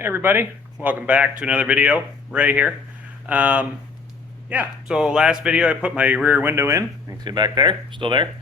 Hey everybody, welcome back to another video right here. So last video I put my rear window in. You can see back there, still there.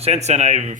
Since then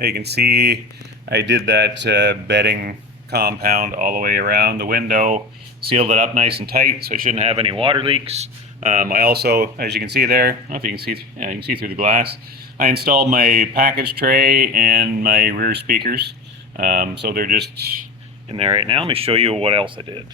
you can see I did that bedding compound all the way around the window, sealed it up nice and tight so I shouldn't have any water leaks. I also, as you can see there, I don't know if you can see, yeah, you can see through the glass, I installed my package tray and my rear speakers. So they're just in there right now. Let me show you what else I did.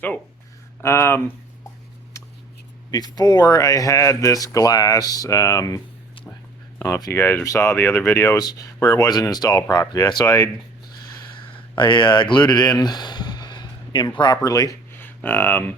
So, before I had this glass, I don't know if you guys saw the other videos where it wasn't installed properly. So I glued it in improperly. So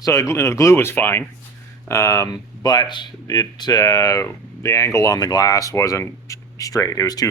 the glue was fine, but the angle on the glass wasn't straight. It was too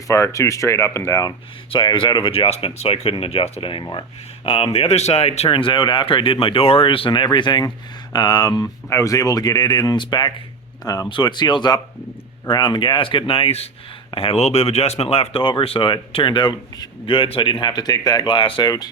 straight up and down. So I was out of adjustment, so I couldn't adjust it anymore. The other side, turns out, after I did my doors and everything, I was able to get it in spec. So it seals up around the gasket nice. I had a little bit of adjustment left over, so it turned out good, so I didn't have to take that glass out.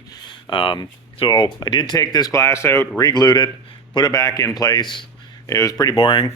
So I did take this glass out, re-glued it, put it back in place. It was pretty boring.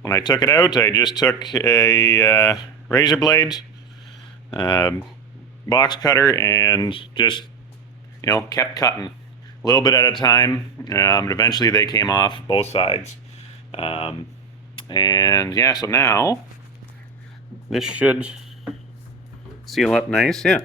When I took it out, I just took a razor blade, box cutter, and just, kept cutting a little bit at a time. And eventually they came off both sides. And yeah, so now this should seal up nice. Yeah.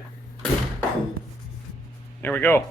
There we go.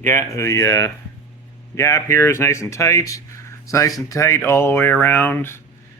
Yeah, the gap here is nice and tight. It's nice and tight all the way around.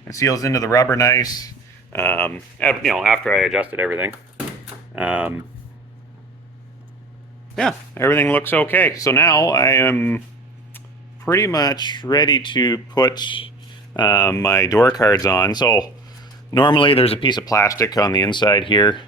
It seals into the rubber nice. After I adjusted everything. Yeah, everything looks okay. So now I am pretty much ready to put my door cards on. So normally there's a piece of plastic on the inside here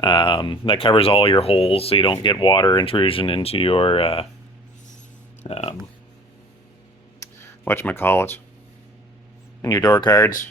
that covers all your holes so you don't get water intrusion into your whatchamacallit, and your door cards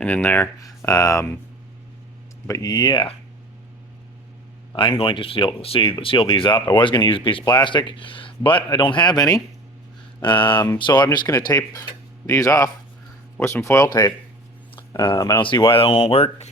and in there. But yeah, I'm going to seal these up. I was going to use a piece of plastic, but I don't have any. So I'm just going to tape these off with some foil tape. I don't see why that won't work.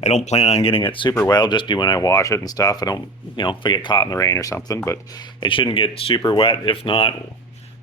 I don't plan on getting it super wet. It'll just be when I wash it and stuff. I don't, if I get caught in the rain or something, but it shouldn't get super wet. If not,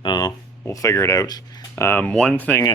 we'll figure it out. One thing,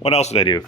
what else did I do?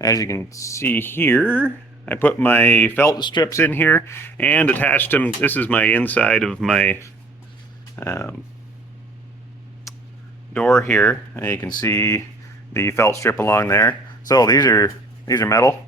As you can see here, I put my felt strips in here and attached them. This is my inside of my door here, and you can see the felt strip along there. So these are metal,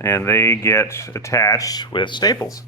and they get attached with staples.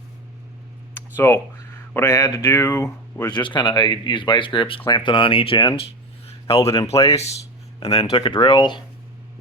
So what I had to do was just I used vice grips, clamped it on each end, held it in place, and then took a drill,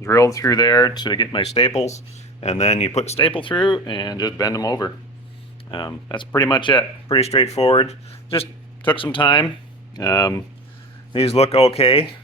drilled through there to get my staples, and then you put staple through and just bend them over. That's pretty much it. Pretty straightforward. Just took some time. These look okay.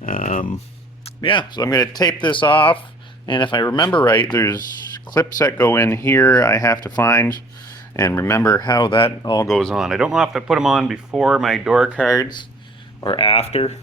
Yeah, so I'm going to tape this off, and if I remember right, there's clips that go in here I have to find and remember how that all goes on. I don't know if I put them on before my door cards or after.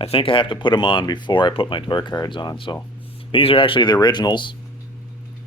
I think I have to put them on before I put my door cards on. So these are actually the originals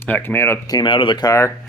that came out of the car.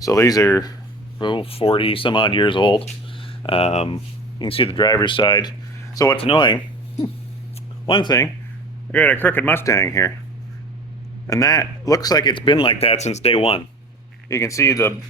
So these are 40 some odd years old. You can see the driver's side. So what's annoying, one thing, I got a crooked Mustang here, and that looks like it's been like that since day one. You can see the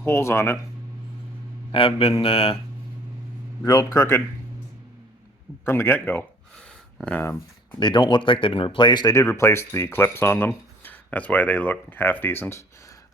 holes on it have been drilled crooked from the get-go. They don't look like they've been replaced. They did replace the clips on them. That's why they look half decent.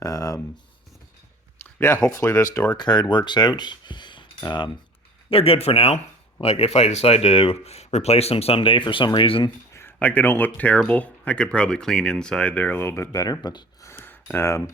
Yeah, hopefully this door card works out. They're good for now. Like if I decide to replace them someday for some reason, like they don't look terrible. I could probably clean inside there a little bit better, but yeah,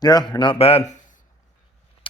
they're not bad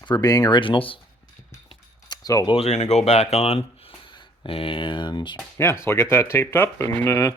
for being originals. So those are going to go back on, and yeah, so I'll get that taped up and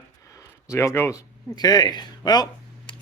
see how it goes. Okay, well,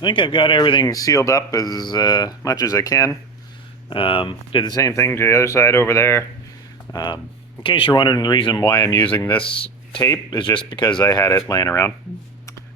think I've got everything sealed up as much as I can. Did the same thing to the other side over there. In case you're wondering, the reason why I'm using this tape is just because I had it laying around.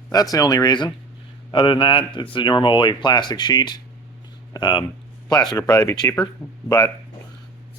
That's the only reason. Other than that, it's the normal plastic sheet. Plastic would probably be cheaper, but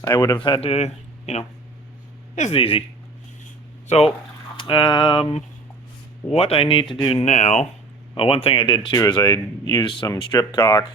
I would have had to, you know, it's easy. So, what I need to do now, well, one thing I did too is I used some strip caulk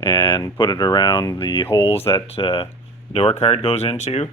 and put it around the holes that door card goes into.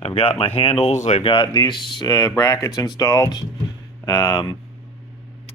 I've got my handles, I've got these brackets installed. I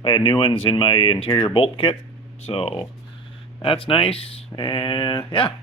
had new ones in my interior bolt kit, so that's nice. And yeah,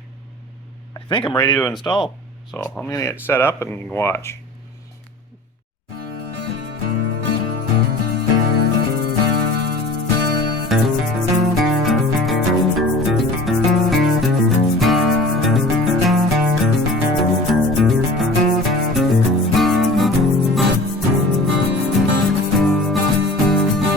I think I'm ready to install. So I'm gonna get set up and watch.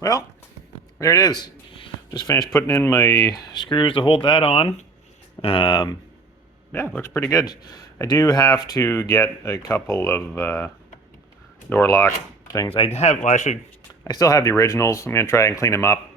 Well, there it is. Just finished putting in my screws to hold that on. Yeah, looks pretty good. I do have to get a couple of door lock things. I still have the originals. I'm gonna try and clean them up.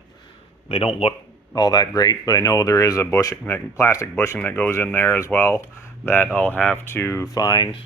They don't look all that great, but I know there is a bushing, plastic bushing that goes in there as well that I'll have to find.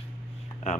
I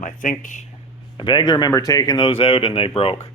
vaguely remember taking those out and they broke.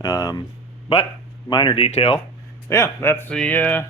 But minor detail. Yeah, that's the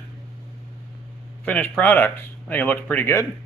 finished product. I think it looks pretty good.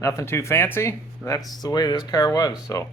Nothing too fancy. That's the way this car was. So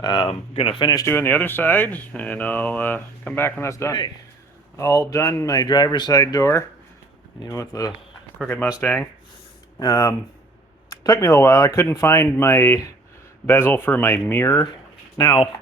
I'm gonna finish doing the other side and I'll come back when that's done. Okay. All done my driver's side door, with the crooked Mustang. Took me a little while. I couldn't find my bezel for my mirror. Now,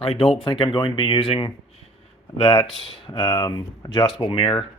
I don't think I'm going to be using that adjustable mirror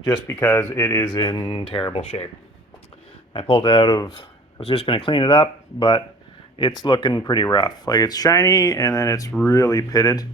just because it is in terrible shape. I pulled it out of, I was just going to clean it up, but it's looking pretty rough. Like, it's shiny and then it's really pitted.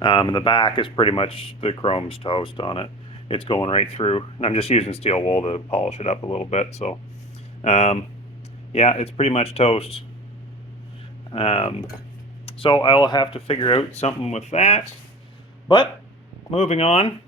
And the back is pretty much, the chrome's toast on it. It's going right through. And I'm just using steel wool to polish it up a little bit. So yeah, it's pretty much toast. So I'll have to figure out something with that. But moving on,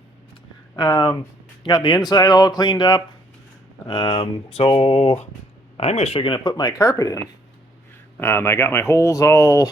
got the inside all cleaned up. So I'm actually going to put my carpet in. I got my holes all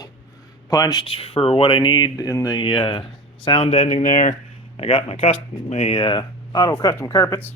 punched for what I need in the sound ending there. I got my auto custom carpets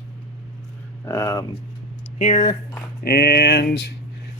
here, and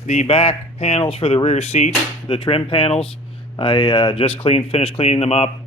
the back panels for the rear seat, the trim panels. I just finished cleaning them up,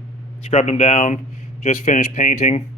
scrubbed them down, just finished painting.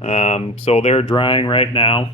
So they're drying right now.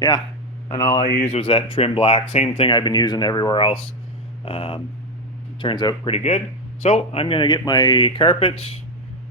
Yeah, and all I used was that trim black, same thing I've been using everywhere else. Turns out pretty good. So I'm gonna get my carpet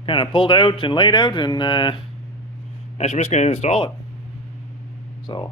kind of pulled out and laid out, and I'm just gonna install it. So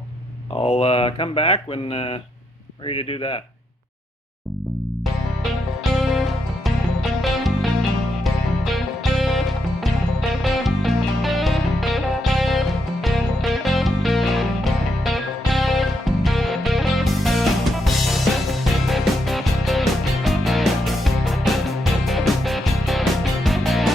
I'll come back when ready to do that.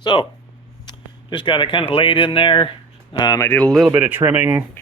So, just got it kind of laid in there. I did a little bit of trimming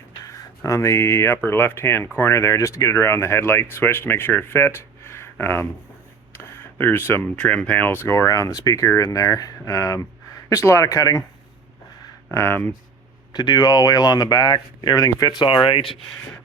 on the upper left-hand corner there just to get it around the headlight switch to make sure it fit. There's some trim panels to go around the speaker in there. Just a lot of cutting to do all the way along the back. Everything fits all right,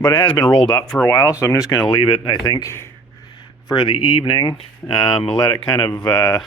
but it has been rolled up for a while, so I'm just going to leave it, I think, for the evening. Let it kind of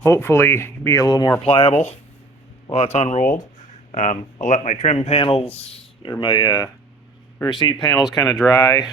hopefully be a little more pliable while it's unrolled. I'll let my trim panels or my rear seat panels kind of dry.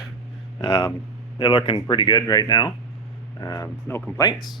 They're looking pretty good right now. No complaints.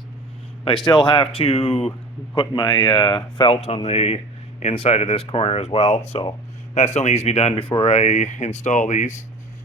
I still have to put my felt on the inside of this corner as well, so that still needs to be done before I install these.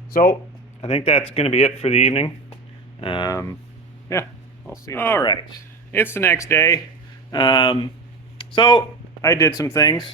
So I think that's going to be it for the evening. Yeah, I'll see you. All right, it's the next day. So I did some things.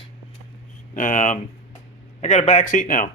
I got a back seat now. I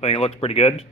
think it looks pretty good.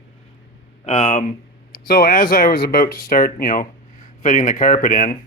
So as I was about to start, fitting the carpet in,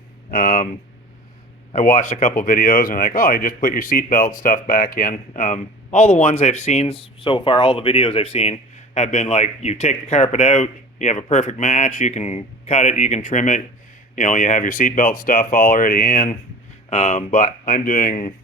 I watched a couple videos and like, oh, you just put your seatbelt stuff back in. All the ones I've seen so far, all the videos I've seen have been like, you take the carpet out, you have a perfect match, you can cut it, you can trim it, you have your seatbelt stuff already in. But I'm doing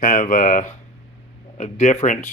kind of a different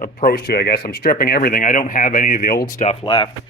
approach to it, I guess. I'm stripping everything. I don't have any of the old stuff left.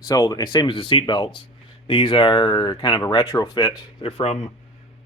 So the same as the seat belts. These are kind of a retrofit. They're from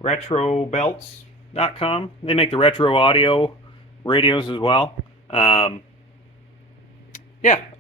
retrobelts.com. They make the retro audio radios as well. Yeah,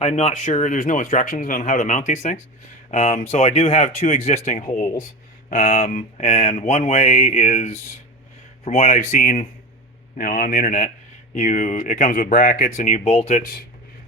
I'm not sure. There's no instructions on how to mount these things. So I do have two existing holes. And one way is, from what I've seen, on the internet, it comes with brackets and you bolt it,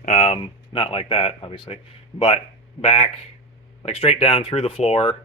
not like that, obviously, but back, like straight down through the floor,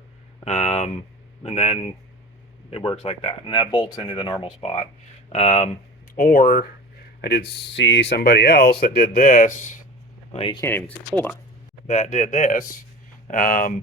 and then it works like that, and that bolts into the normal spot. Or I did see somebody else that did this. Well, you can't even see. Hold on. That did this. I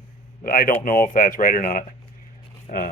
don't know if that's right or not,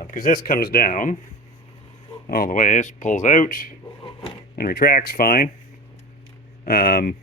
because this comes down all the way. This pulls out and retracts fine. I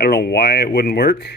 don't know why it wouldn't work.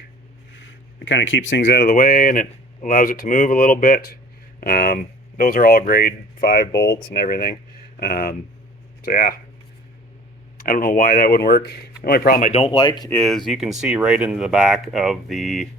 It kind of keeps things out of the way and it allows it to move a little bit. Those are all grade 5 bolts and everything. So yeah, I don't know why that wouldn't work. The only problem I don't like is you can see right into the back of the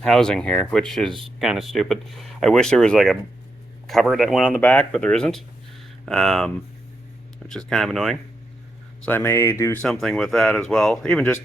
housing here, which is kind of stupid. I wish there was like a cover that went on the back, but there isn't, which is kind of annoying. So I may do something with that as well. Even just,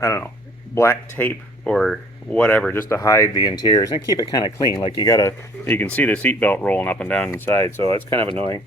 I don't know, black tape or whatever, just to hide the interiors and keep it kind of clean. Like you can see the seatbelt rolling up and down inside, so that's kind of annoying.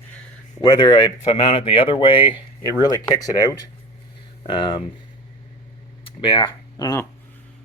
If I mount it the other way, it really kicks it out. But yeah, I don't know.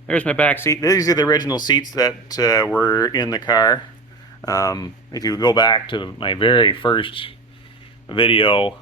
There's my back seat. These are the original seats that were in the car. If you go back to my very first video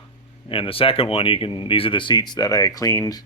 and the second one, these are the seats that I cleaned,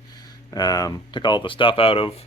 took all the stuff out of.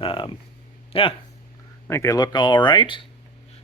Yeah, I think they look all right.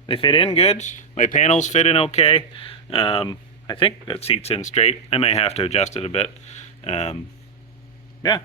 They fit in good. My panels fit in okay. I think that seat's in straight. I may have to adjust it a bit. Yeah, I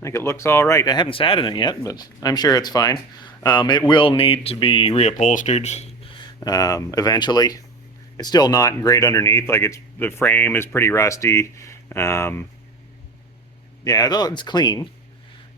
think it looks all right. I haven't sat in it yet, but I'm sure it's fine. It will need to be reupholstered eventually. It's still not great underneath. Like the frame is pretty rusty. Yeah, it's clean.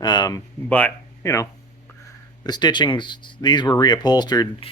But the stitchings, these were reupholstered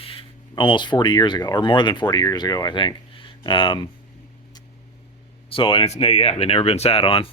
almost 40 years ago, or more than 40 years ago, I think. They've never been sat on.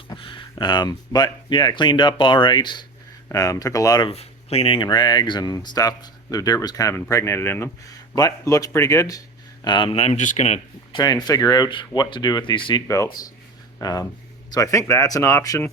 But yeah, it cleaned up all right. Took a lot of cleaning and rags and stuff. The dirt was kind of impregnated in them, but looks pretty good. And I'm just gonna try and figure out what to do with these seat belts. So I think that's an option.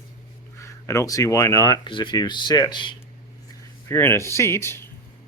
I don't see why not, because if you're in a seat,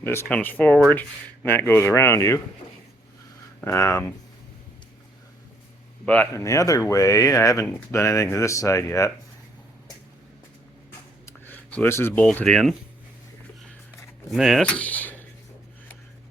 this comes forward and that goes around you. But in the other way, I haven't done anything to this side yet. So this is bolted in, and this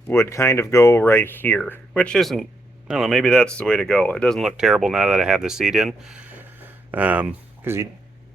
would kind of go right here, which isn't, I don't know, maybe that's the way to go. It doesn't look terrible now that I have the seat in, because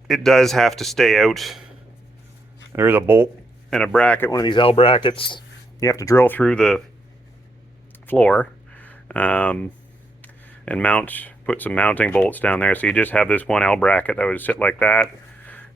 it does have to stay out. There's a bolt and a bracket, one of these L brackets. You have to drill through the floor and put some mounting bolts down there. So you just have this one L bracket that would sit like that,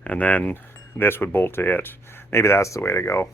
and then this would bolt to it. Maybe that's the way to go.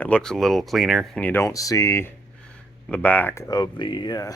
It looks a little cleaner, and you don't see the back of the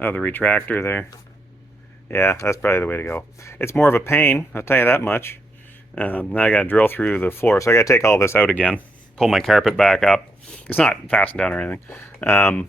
retractor there. Yeah, that's probably the way to go. It's more of a pain, I'll tell you that much. Now I got to drill through the floor, so I got to take all this out again, pull my carpet back up. It's not fastened down or anything.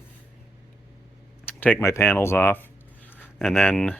Take my panels off, and then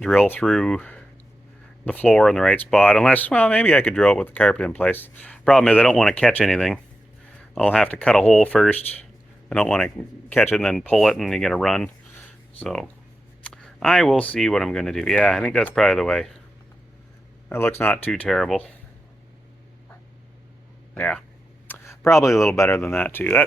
drill through the floor in the right spot. Unless, well, maybe I could drill it with the carpet in place. Problem is, I don't want to catch anything. I'll have to cut a hole first. I don't want to catch it and then pull it and you get a run. So I will see what I'm going to do. Yeah, I think that's probably the way. That looks not too terrible. Yeah, probably a little better than that too.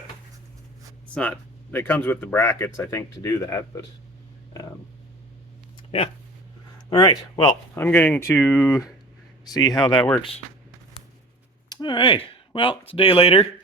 It's not. It comes with the brackets, I think, to do that. But yeah. All right. Well, I'm going to see how that works. All right. Well, it's a day later.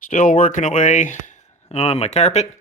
Still working away on my carpet.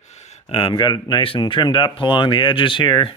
Got it nice and trimmed up along the edges here.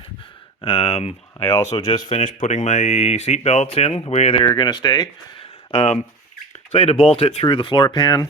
I also just finished putting my seat belts in the way they're going to stay. So I had to bolt it through the floor pan,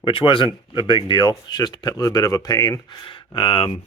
which wasn't a big deal. It's just a little bit of a pain. I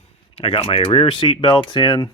got my rear seat belts in.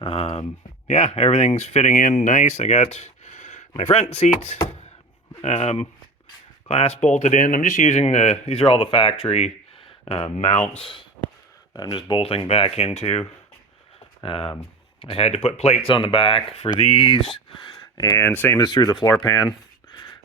Yeah, everything's fitting in nice. I got my front seats clasp bolted in. I'm just using these are all the factory mounts I'm just bolting back into. I had to put plates on the back for these, and same as through the floor pan.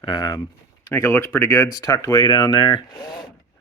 I think it looks pretty good. It's tucked way down there.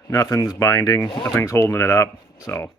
Nothing's binding, nothing's holding it up. So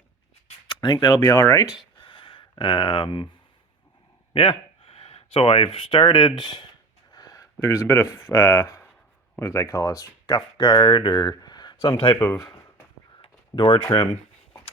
I think that'll be all right. Yeah. So I've started, there's a bit of, what do they call it? Scuff guard or some type of door trim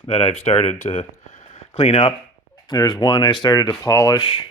that I've started to clean up. There's one I started to polish.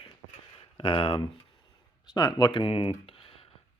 It's not looking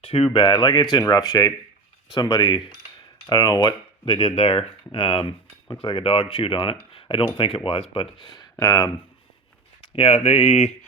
too bad. Like, it's in rough shape. Somebody, I don't know what they did there. Looks like a dog chewed on it. I don't think it was, but yeah, they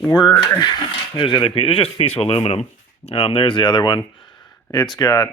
were, there's the other piece. It's just a piece of aluminum. There's the other one. It's got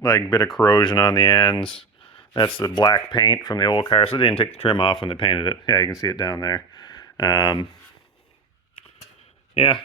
like a bit of corrosion on the ends. That's the black paint from the old car, so they didn't take the trim off when they painted it. Yeah, you can see it down there. Yeah,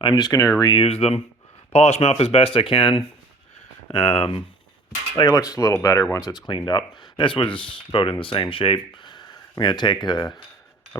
I'm just going to reuse them. Polish them up as best I can. Like, it looks a little better once it's cleaned up. This was about in the same shape. I'm going to take a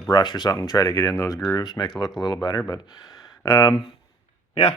brush or something and try to get in those grooves, make it look a little better. But yeah,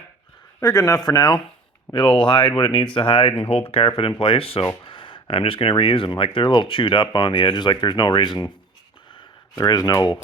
they're good enough for now. It'll hide what it needs to hide and hold the carpet in place. So I'm just going to reuse them. Like, they're a little chewed up on the edges. Like, there's no reason, there is no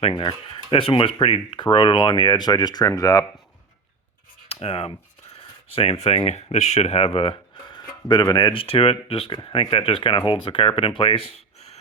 thing there. This one was pretty corroded along the edge, so I just trimmed it up. Same thing. This should have a bit of an edge to it. I think that just kind of holds the carpet in place.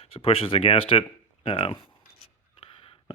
So it pushes against it. Not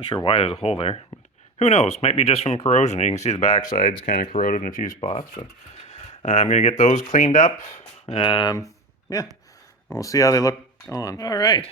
sure why there's a hole there. But who knows? Might be just from corrosion. You can see the back side's kind of corroded in a few spots. But I'm going to get those cleaned up. Yeah, we'll see how they look on. All right.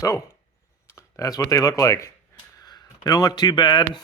So that's what they look like. They don't look too bad.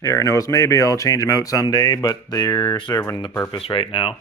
There, knows, maybe I'll change them out someday, but they're serving the purpose right now.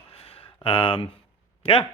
Yeah,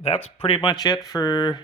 that's pretty much it for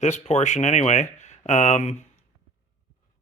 this portion anyway. One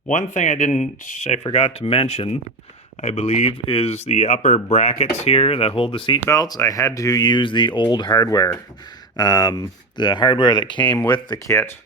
thing I forgot to mention, I believe, is the upper brackets here that hold the seat belts. I had to use the old hardware. The hardware that came with the kit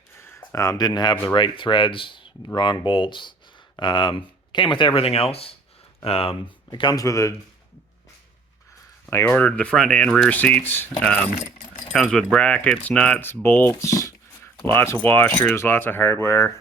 didn't have the right threads, wrong bolts. Came with everything else. It comes with I ordered the front and rear seats. Comes with brackets, nuts, bolts, lots of washers, lots of hardware.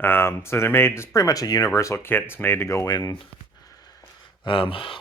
So they're made, it's pretty much a universal kit. It's made to go in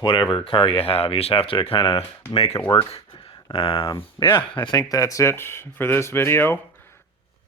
whatever car you have. You just have to kind of make it work. Yeah, I think that's it for this video.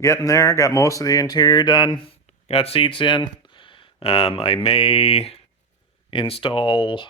Getting there, got most of the interior done, got seats in. I may install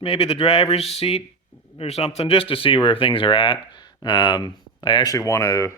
maybe the driver's seat or something just to see where things are at. I actually want to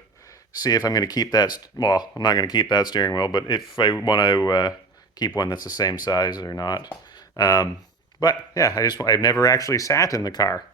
see if I'm going to keep that. Well, I'm not going to keep that steering wheel, but if I want to keep one that's the same size or not. But yeah, I've never actually sat in the car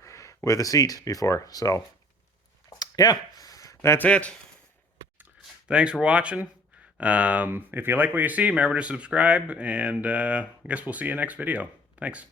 with a seat before. So yeah, that's it. Thanks for watching. If you like what you see, remember to subscribe, and I guess we'll see you next video. Thanks.